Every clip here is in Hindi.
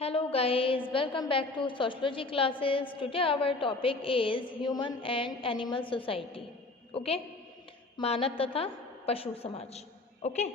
Hello guys, welcome back to sociology classes. Today our topic is human and animal society. Okay? मानव तथा पशु समाज. Okay?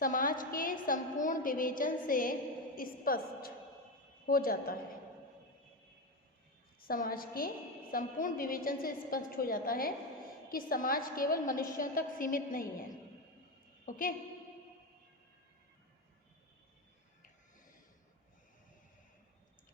समाज के संपूर्ण विवेचन से स्पष्ट हो जाता है. समाज के संपूर्ण विवेचन से स्पष्ट हो जाता है कि समाज केवल मनुष्यों तक सीमित नहीं है. ओके?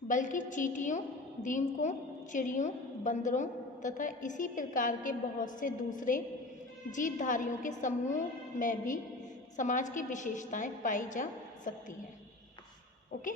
बल्कि चींटियों, दीमकों, चिड़ियों, बंदरों तथा इसी प्रकार के बहुत से दूसरे जीवधारियों के समूह में भी समाज की विशेषताएं पाई जा सकती हैं. ओके?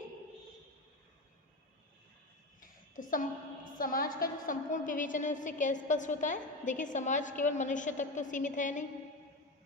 तो समाज का जो संपूर्ण विवेचन है उससे क्या स्पष्ट होता है? देखिए, समाज केवल मनुष्य तक तो सीमित है नहीं.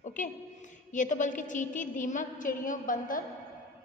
ओके? ये तो बल्कि चींटी, दीमक, चिड़ियों, बंदर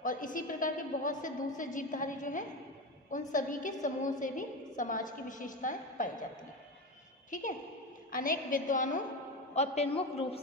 और इसी प्रकार के बहुत से दूसरे जीवधारी जो हैं उन सभी के समूह से भी समाज की विशेषताएं पाई जाती हैं. ठीक है? अनेक विद्वानों और प्रमुख रूप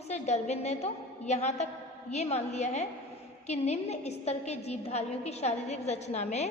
से डार्विन ने तो यहाँ तक ये मान लिया है कि निम्न स्तर के जीवधारियों की शारीरिक रचना में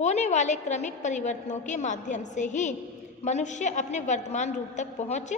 होने वाले क्रमिक परिवर्तनों के माध्यम से ही मनुष्य अपने वर्तमान रूप तक पहुँच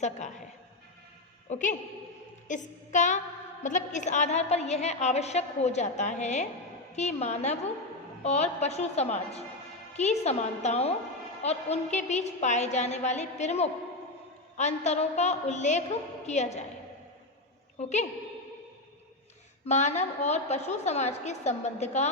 सका है. ओके? इसका मतलब इस आधार पर यह आवश्यक हो जाता है कि मानव और पशु समाज की समानताओं और उनके बीच पाए जाने वाले प्रमुख अंतरों का उल्लेख किया जाए. ओके? मानव और पशु समाज के संबंध का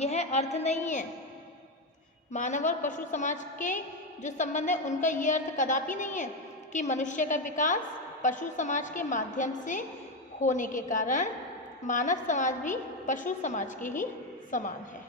यह अर्थ नहीं है. मानव और पशु समाज के जो संबंध है उनका यह अर्थ कदापि नहीं है कि मनुष्य का विकास पशु समाज के माध्यम से होने के कारण मानव समाज भी पशु समाज के ही समान है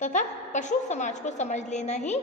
तथा पशु समाज को समझ लेना ही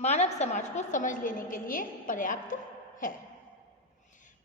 मानव समाज को समझ लेने के लिए पर्याप्त है.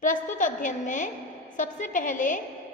प्रस्तुत अध्ययन में सबसे पहले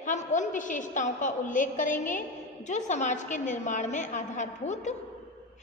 हम उन विशेषताओं का उल्लेख करेंगे जो समाज के निर्माण में आधारभूत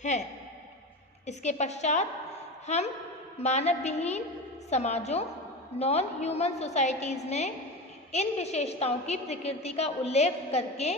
हैं. इसके पश्चात हम मानव विहीन समाजों, नॉन ह्यूमन सोसाइटीज़ में इन विशेषताओं की प्रकृति का उल्लेख करके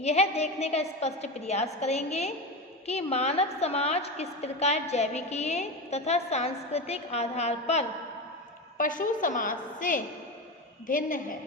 यह देखने का स्पष्ट प्रयास करेंगे कि मानव समाज किस प्रकार जैविकीय तथा सांस्कृतिक आधार पर पशु समाज से भिन्न है.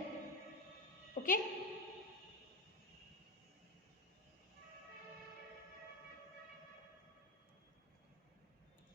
ओके?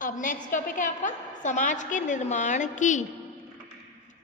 अब नेक्स्ट टॉपिक है आपका समाज के निर्माण की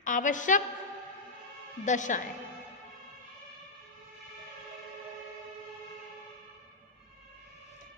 आवश्यक दशाएं.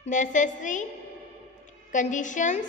Necessary conditions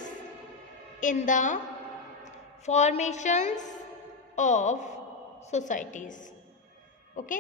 in the formations of societies. Okay?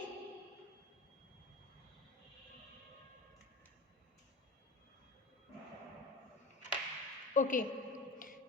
Okay,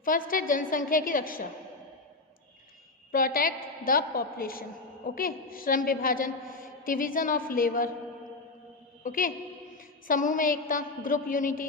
first है जनसंख्या की रक्षा. Protect the population. ओके? श्रम विभाजन, डिवीजन ऑफ लेबर. ओके? समूह में एकता, ग्रुप यूनिटी,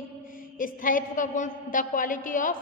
स्थायित्व का गुण, the quality of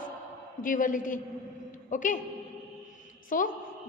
duality. Okay? So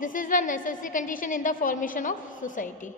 this is the necessary condition in the formation of society.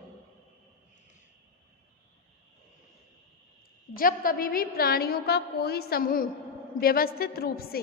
जब कभी भी प्राणियों का कोई समूह व्यवस्थित रूप से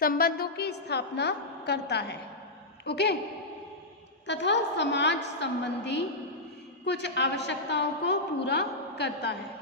संबंधों की स्थापना करता है, ओके, तथा समाज संबंधी कुछ आवश्यकताओं को पूरा करता है,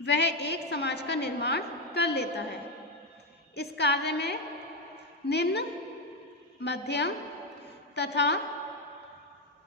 वह एक समाज का निर्माण कर लेता है. इस कार्य में निम्न, मध्यम तथा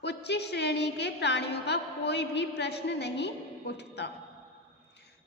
उच्च श्रेणी के प्राणियों का कोई भी प्रश्न नहीं उठता.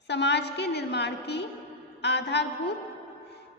समाज के निर्माण की आधारभूत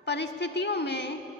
परिस्थितियों में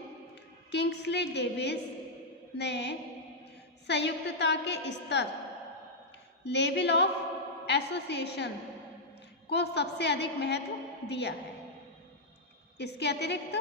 किंग्सले डेविस ने संयुक्तता के स्तर, लेवल ऑफ एसोसिएशन को सबसे अधिक महत्व दिया है. इसके अतिरिक्त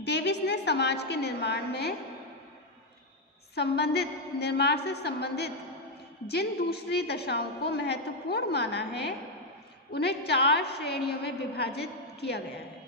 डेविस ने समाज के निर्माण से संबंधित जिन दूसरी दशाओं को महत्वपूर्ण माना है उन्हें 4 श्रेणियों में विभाजित किया गया है.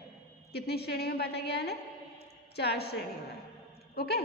कितनी श्रेणियों में बांटा गया है? 4 श्रेणी में। ओके,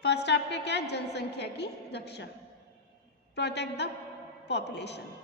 फर्स्ट आपका क्या है, जनसंख्या की रक्षा, प्रोटेक्ट द पॉपुलेशन।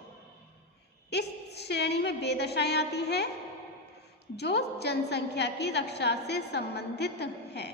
इस श्रेणी में वे दशाएं आती हैं जो जनसंख्या की रक्षा से संबंधित है।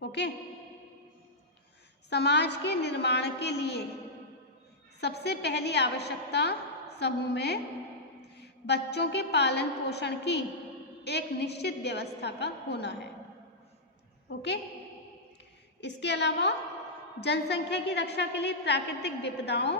ओके, समाज के निर्माण के लिए सबसे पहली आवश्यकता समूह में बच्चों के पालन पोषण की एक निश्चित व्यवस्था का होना है। ओके, इसके अलावा जनसंख्या की रक्षा के लिए प्राकृतिक विपदाओं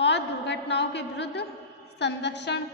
और दुर्घटनाओं के विरुद्ध संरक्षण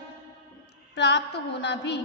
प्राप्त होना भी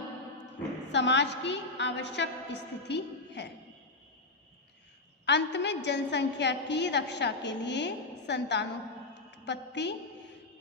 समाज की आवश्यक स्थिति है। अंत में जनसंख्या की रक्षा के लिए संतानोत्पत्ति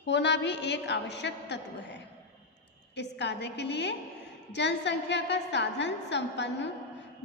होना भी एक आवश्यक तत्व है। इस कार्य के लिए जनसंख्या का साधन संपन्न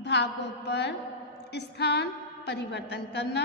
भागों पर स्थान परिवर्तन करना,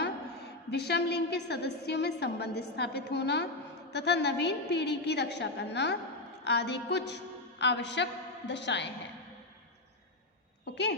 विषम लिंग के सदस्यों में संबंध स्थापित होना तथा नवीन पीढ़ी की रक्षा करना आदि कुछ आवश्यक दशाएं हैं। ओके,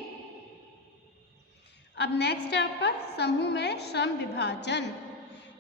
अब नेक्स्ट है आपका समूह में श्रम विभाजन,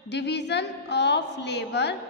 डिवीजन ऑफ लेबर।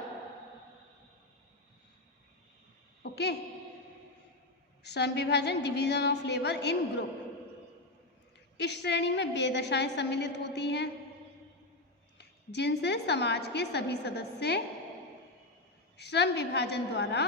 ओके, श्रम विभाजन, division of labour in group. इस श्रेणी में वे दशाएं सम्मिलित होती हैं जिनसे समाज के सभी सदस्य श्रम विभाजन द्वारा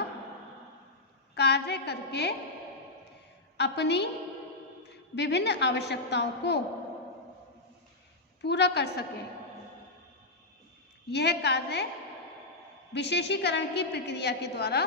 कार्य करके अपनी विभिन्न आवश्यकताओं को पूरा कर सकें। यह कार्य विशेषीकरण की प्रक्रिया के द्वारा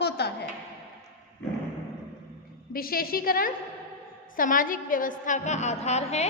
होता है। विशेषीकरण सामाजिक व्यवस्था का आधार है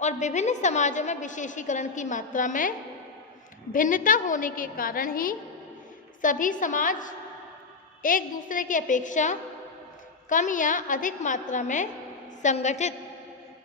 और विभिन्न समाजों में विशेषीकरण की मात्रा में भिन्नता होने के कारण ही सभी समाज एक दूसरे की अपेक्षा कम या अधिक मात्रा में संगठित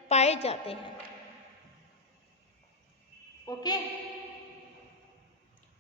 पाए जाते हैं। ओके,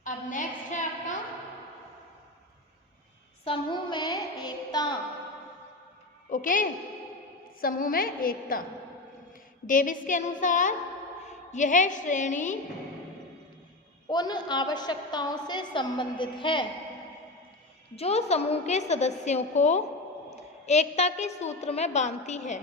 अब नेक्स्ट है आपका समूह में एकता। ओके, समूह में एकता। डेविस के अनुसार यह श्रेणी उन आवश्यकताओं से संबंधित है जो समूह के सदस्यों को एकता के सूत्र में बांधती है।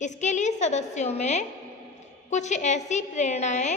इसके लिए सदस्यों में कुछ ऐसी प्रेरणाएं,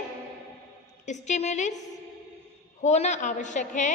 स्टिमुलस होना आवश्यक है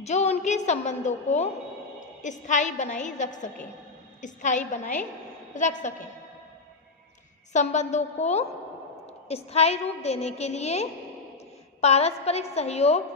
जो उनके संबंधों को स्थायी बनाए रख सके। संबंधों को स्थायी रूप देने के लिए पारस्परिक सहयोग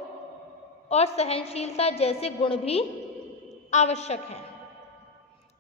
और सहनशीलता जैसे गुण भी आवश्यक हैं,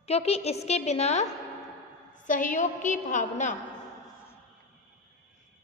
क्योंकि इसके बिना सहयोग की भावना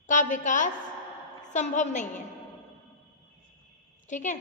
का विकास संभव नहीं है। ठीक है,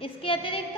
इसके अतिरिक्त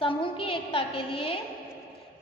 समूह की एकता के लिए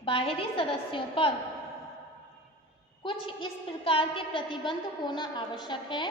बाहरी सदस्यों पर कुछ इस प्रकार के प्रतिबंध होना आवश्यक है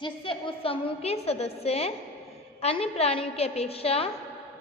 जिससे उस समूह के सदस्य अन्य प्राणियों की अपेक्षा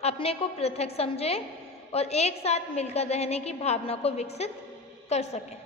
अपने को पृथक समझें और एक साथ मिलकर रहने की भावना को विकसित कर सकें।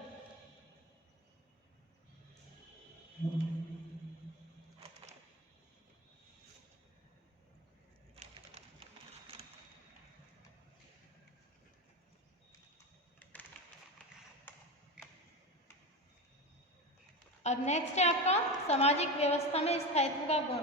अब नेक्स्ट है आपका सामाजिक व्यवस्था में स्थायित्व का गुण,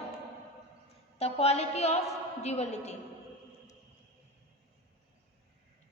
the quality of duality.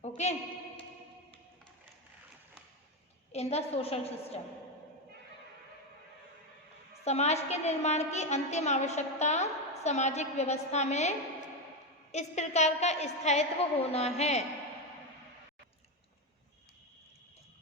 Okay, in the social system. समाज के निर्माण की अंतिम आवश्यकता सामाजिक व्यवस्था में इस प्रकार का स्थायित्व होना है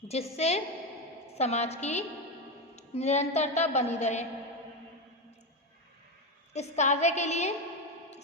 जिससे समाज की निरंतरता बनी रहे। इस कार्य के लिए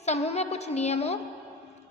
समूह में कुछ नियमों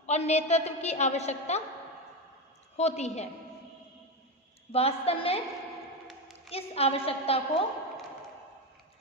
और नेतृत्व की आवश्यकता होती है। वास्तव में इस आवश्यकता को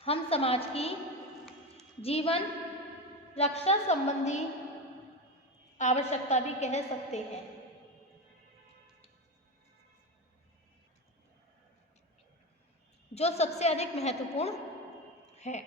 हम समाज की जीवन रक्षा संबंधी आवश्यकता भी कह सकते हैं। जो सबसे अधिक महत्वपूर्ण है।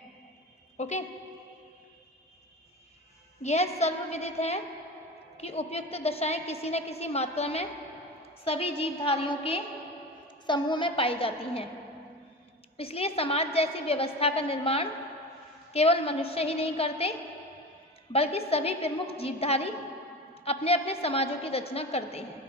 ओके, यह सर्वविदित है कि उपयुक्त दशाएं किसी न किसी मात्रा में सभी जीवधारियों के समूह में पाई जाती हैं। इसलिए समाज जैसी व्यवस्था का निर्माण केवल मनुष्य ही नहीं करते, बल्कि सभी प्रमुख जीवधारी अपने अपने समाजों की रचना करते हैं।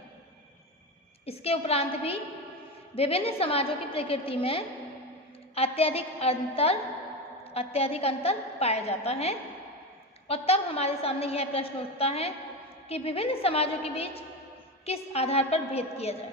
इसके उपरांत भी विभिन्न समाजों की प्रकृति में अत्यधिक अंतर पाया जाता है। और तब हमारे सामने यह प्रश्न उठता है कि विभिन्न समाजों के बीच किस आधार पर भेद किया जाए।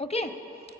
ओके,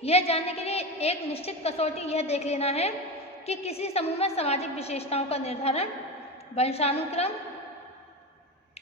यह जानने के लिए एक निश्चित कसौटी यह देख लेना है कि किसी समूह में सामाजिक विशेषताओं का निर्धारण वंशानुक्रम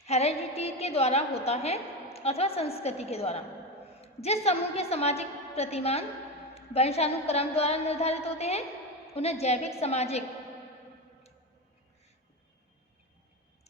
हेरेडिटी के द्वारा होता है अथवा संस्कृति के द्वारा। जिस समूह के सामाजिक प्रतिमान वंशानुक्रम द्वारा निर्धारित होते हैं उन्हें जैविक सामाजिक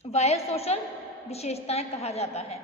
बायोसोशल विशेषताएं कहा जाता है,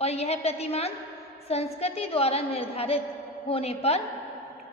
और यह प्रतिमान संस्कृति द्वारा निर्धारित होने पर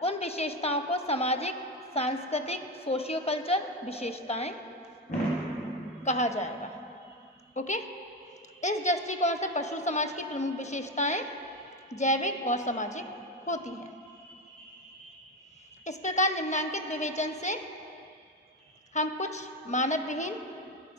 उन विशेषताओं को सामाजिक सांस्कृतिक सोशियो कल्चर विशेषताएं कहा जाएगा। ओके, इस दृष्टिकोण से पशु समाज की प्रमुख विशेषताएं जैविक और सामाजिक होती हैं। इस प्रकार निम्नांकित विवेचन से हम कुछ मानव विहीन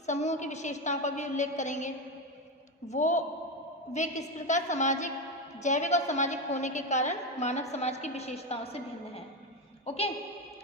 समूहों की विशेषताओं का भी उल्लेख करेंगे। वे किस प्रकार सामाजिक जैविक और सामाजिक होने के कारण मानव समाज की विशेषताओं से भिन्न है। ओके,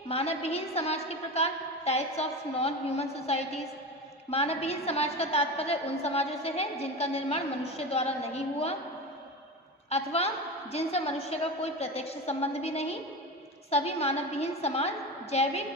मानव विहीन समाज के प्रकार types of non human societies. मानव विहीन समाज का तात्पर्य उन समाजों से है जिनका निर्माण मनुष्य द्वारा नहीं हुआ अथवा जिनसे मनुष्य का कोई प्रत्यक्ष संबंध भी नहीं। सभी मानव विहीन समाज जैविक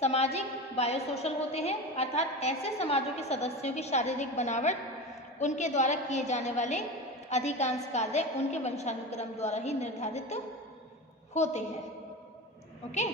सामाजिक बायोसोशल होते हैं, अर्थात ऐसे समाजों के सदस्यों की शारीरिक बनावट उनके द्वारा किए जाने वाले अधिकांश कार्य उनके वंशानुक्रम द्वारा ही निर्धारित होते हैं। ओके,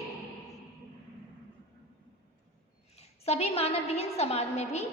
सभी मानव विहीन समाज में भी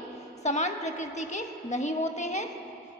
समान प्रकृति के नहीं होते हैं,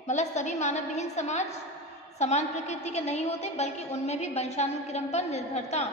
मतलब सभी मानव विहीन समाज समान प्रकृति के नहीं होते, बल्कि उनमें भी वंशानुक्रम पर निर्भरता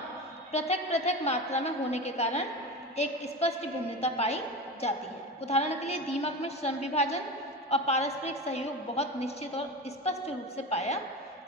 पृथक पृथक मात्रा में होने के कारण एक स्पष्ट भिन्नता पाई जाती है। उदाहरण के लिए दीमक में श्रम विभाजन और पारस्परिक सहयोग बहुत निश्चित और स्पष्ट रूप से पाया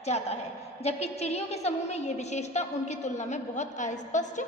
जाता है, जबकि चिड़ियों के समूह में ये विशेषता उनकी तुलना में बहुत अस्पष्ट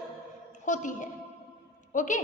होती है। ओके,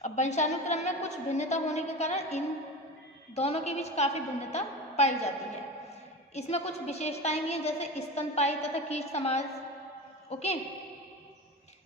अब वंशानुक्रम में कुछ भिन्नता होने के कारण इन दोनों के बीच काफी भिन्नता पाई जाती है। इसमें कुछ विशेषताएं भी हैं, जैसे स्तनपायी तथा कीट समाज, okay,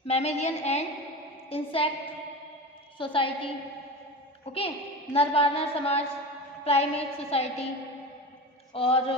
mammalian and insect society, okay, Narwana समाज, प्राइमेट सोसाइटी, और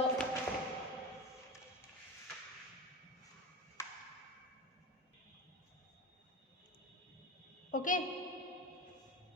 ओके,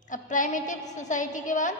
अब प्राइमेटिव सोसाइटी के बाद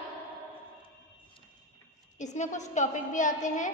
इसमें कुछ टॉपिक भी आते हैं,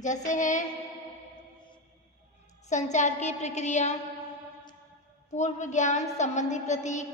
जैसे है संचार की प्रक्रिया, पूर्व ज्ञान संबंधी प्रतीक,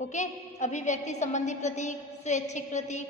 ओके, अभिव्यक्ति संबंधी प्रतीक, स्वैच्छिक प्रतीक।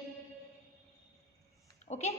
Okay,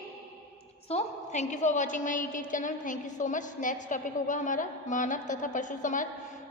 so thank you for watching my YouTube channel. Thank you so much. Next topic होगा हमारा मानव तथा पशु समाज,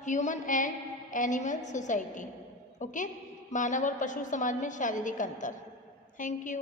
human and animal society. Okay, मानव और पशु समाज में शारीरिक अंतर। Thank you.